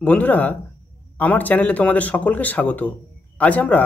বন্ধুরা, আমার চ্যানেলে তোমাদের সকলকে স্বাগত। আজ আমরা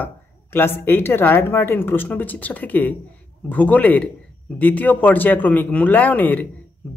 ক্লাস 8-এর রায়ান মার্টিন প্রশ্নবিচিত্রা থেকে ভূগোলের দ্বিতীয় পর্যায়ক্রমিক মূল্যায়নের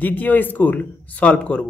দ্বিতীয় স্কুল সলভ করব।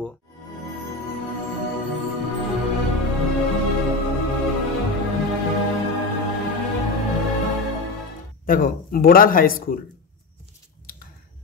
দেখো, বোড়াল হাই স্কুল।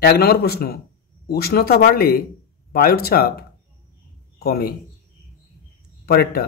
1 নম্বর প্রশ্ন, উষ্ণতা বাড়লে বায়ুর চাপ কমে। পরেরটা,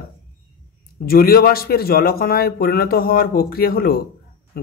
জলীয় বাষ্পের জলকণায় পরিণত হওয়ার প্রক্রিয়া হলো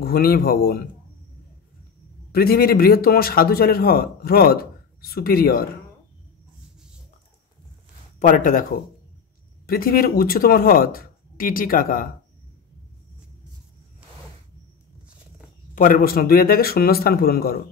ঘনীভবন। পৃথিবীর বৃহত্তম স্বাদু জলের হ্রদ সুপিরিয়র। পরেরটা দেখো, পৃথিবীর উচ্চতম হ্রদ টিটিকাকা। পরের প্রশ্ন, 2-এর দাগে শূন্যস্থান পূরণ করো।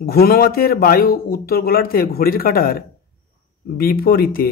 ঘূর্ণবাতের বায়ু উত্তর গোলার্ধে ঘড়ির কাঁটার বিপরীতে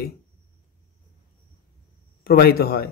প্রবাহিত হয়।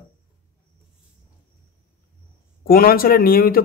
কোন অঞ্চলে নিয়মিত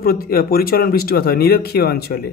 পরিচলন বৃষ্টিপাত হয়? নিরক্ষীয় অঞ্চলে।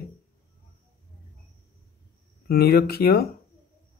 নিরক্ষীয়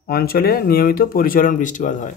অঞ্চলে নিয়মিত পরিচলন বৃষ্টিপাত হয়।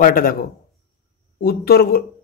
পরেরটা দেখো,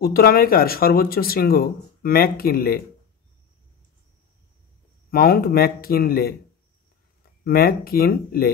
উত্তর আমেরিকার সর্বোচ্চ শৃঙ্গ ম্যাককিনলে। Mount McKinley.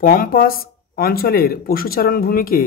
পম্পাস অঞ্চলের পশুচারণ ভূমিকে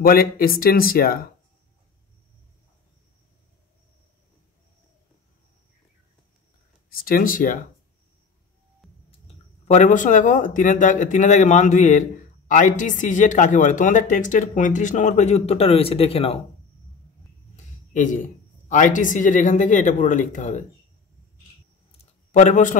বলে এস্টেনসিয়া। পরের প্রশ্ন দেখো, 3-এর দাগে মান 2-এর ITCZ কাকে বলে? তোমাদের টেক্সটের 35 নম্বর পেজে উত্তরটা রয়েছে, দেখে নাও। এই যে ITCZ, এখান থেকে এটা পুরোটা লিখতে হবে। পরের প্রশ্ন,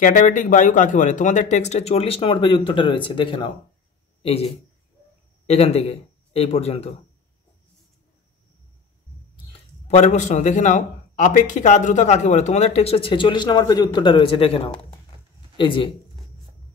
ক্যাটাবেটিক বায়ু কাকে বলে? তোমাদের টেক্সটের 40 নম্বর পেজে উত্তরটা রয়েছে, দেখে নাও। এই যে এখান থেকে এই পর্যন্ত। পরের প্রশ্ন দেখে নাও, আপেক্ষিক আর্দ্রতা কাকে বলে? তোমাদের টেক্সটের 46 নম্বর পেজে উত্তরটা রয়েছে, দেখে নাও। এই যে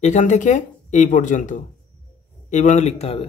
এখান থেকে এই পর্যন্ত লিখতে হবে।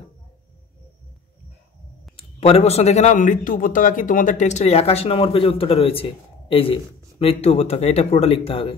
পরের প্রশ্ন দেখে নাও, মৃত্যু উপত্যকা কি? তোমাদের টেক্সটের 81 নম্বর পেজে উত্তরটা রয়েছে। এই যে মৃত্যু উপত্যকা, এটা পুরোটা লিখতে হবে।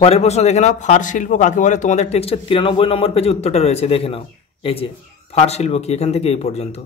পরের প্রশ্ন দেখে নাও, ফার শিল্প কাকে বলে? তোমাদের টেক্সটের 93 নম্বর পেজে উত্তরটা রয়েছে, দেখে নাও। এই যে ফার শিল্প কি? এখান থেকে এই পর্যন্ত।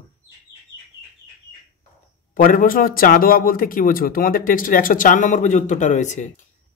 পরের প্রশ্ন, চাঁদোয়া বলতে কি বোঝো? তোমাদের টেক্সটের 104 নম্বর পেজে উত্তরটা রয়েছে।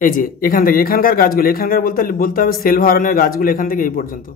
এই যে এখান থেকে, এখানকার গাছগুলো, এখানকার বলতে হবে সেলভারনের গাছগুলো, এখান থেকে এই পর্যন্ত।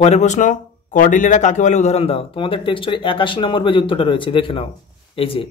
পরের প্রশ্ন, কর্ডিলেরা কাকে বলে? উদাহরণ দাও। তোমাদের টেক্সটের 81 নম্বর পেজে উত্তরটা রয়েছে, দেখে নাও। এই যে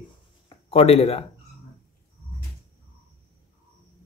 কর্ডিলেরা,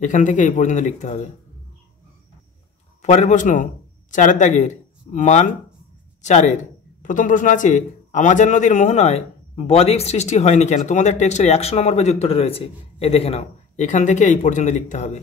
এখান থেকে এই পর্যন্ত লিখতে হবে। পরের প্রশ্ন, 4-এর দাগের মান 4-এর প্রথম প্রশ্ন আছে, আমাজন নদীর মোহনায় বদ্বীপ সৃষ্টি হয়নি কেন? তোমাদের টেক্সটের 100 নম্বর পেজে উত্তরটা রয়েছে, এই দেখে নাও। এখান থেকে এই পর্যন্ত লিখতে হবে।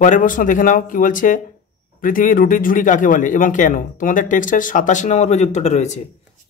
পরের প্রশ্ন দেখে নাও কি বলছে, পৃথিবীর রুটির ঝুড়ি কাকে বলে এবং কেন? তোমাদের টেক্সটের 87 নম্বর পেজে উত্তরটা রয়েছে।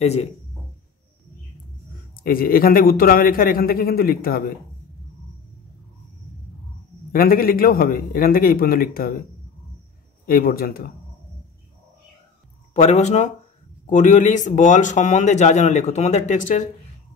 এই যে এখান থেকে উত্তর আমেরিকার, এখান থেকে কিন্তু লিখতে হবে। এখান থেকে লিখলেও হবে, এখান থেকে এই পর্যন্ত লিখতে হবে, এই পর্যন্ত। পরের প্রশ্ন, কোরিওলিস বল সম্বন্ধে যা জানো লেখো। তোমাদের টেক্সটের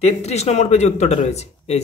33 নম্বর পেজে উত্তরটা রয়েছে। এই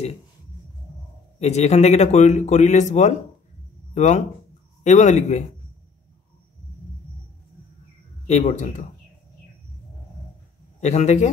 যে এখান থেকে এটা কোরিওলিস বল, এবং এই পর্যন্ত লিখবে, এই পর্যন্ত। এখান থেকে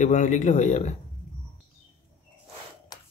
এই পর্যন্ত লিখলে হয়ে যাবে।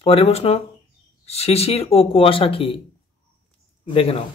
পরের প্রশ্ন, শিশির ও কুয়াশা কি? দেখে নাও।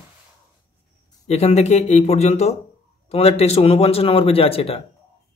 এখান থেকে এই পর্যন্ত তোমাদের টেক্সট 49 নম্বর পেজে আছে, এটা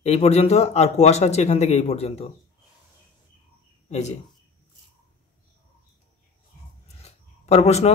এই পর্যন্ত, আর কুয়াশা হচ্ছে এখান থেকে এই পর্যন্ত। এই যে পরের প্রশ্ন,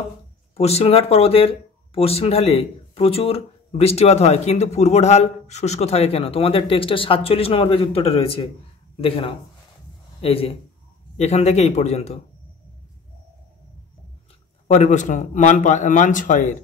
পশ্চিমঘাট পর্বতের পশ্চিম ঢালে প্রচুর বৃষ্টিপাত হয় কিন্তু পূর্ব ঢাল শুষ্ক থাকে কেন? তোমাদের টেক্সটের 47 নম্বর পেজে উত্তরটা রয়েছে, দেখে নাও। এই যে এখান থেকে এই পর্যন্ত। পরের প্রশ্ন, মান 6-এর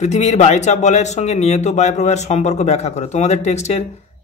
পৃথিবীর বায়ুচাপ বলয়ের সঙ্গে নিয়ত বায়ুপ্রবাহের সম্পর্ক ব্যাখ্যা করো। তোমাদের টেক্সটের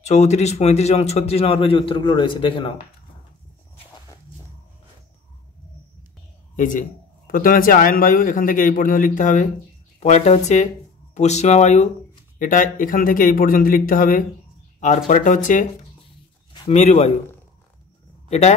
34, 35 এবং 36 নম্বর পেজে উত্তরগুলো রয়েছে, দেখে নাও। এই যে প্রথমে হচ্ছে আয়ন বায়ু, এখান থেকে এই পর্যন্ত লিখতে হবে। পরেরটা হচ্ছে পশ্চিমা বায়ু, এটা এখান থেকে এই পর্যন্ত লিখতে হবে। আর পরেরটা হচ্ছে মেরু বায়ু, এটা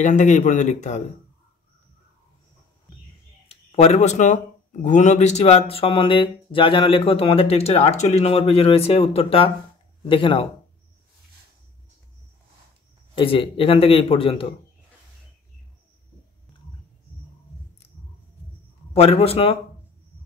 এখান থেকে এই পর্যন্ত লিখতে হবে। পরের প্রশ্ন, ঘূর্ণ বৃষ্টিপাত সম্বন্ধে যা জানো লেখো। তোমাদের টেক্সটের 48 নম্বর পেজে রয়েছে উত্তরটা, দেখে নাও। এই যে এখান থেকে এই পর্যন্ত। পরের প্রশ্ন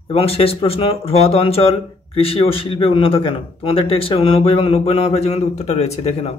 এবং শেষ প্রশ্ন, হ্রদ অঞ্চল কৃষি ও শিল্পে উন্নত কেন? তোমাদের টেক্সটের 89 এবং 90 নম্বর পেজে কিন্তু উত্তরটা রয়েছে, দেখে নাও।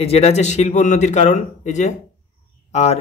এই যেটা হচ্ছে শিল্প উন্নতির কারণ, এই যে, আর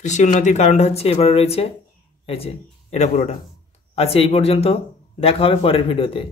কৃষি উন্নতির কারণটা হচ্ছে এবারে রয়েছে এই যে এটা পুরোটা। আচ্ছা, এই পর্যন্ত, দেখা হবে পরের ভিডিওতে।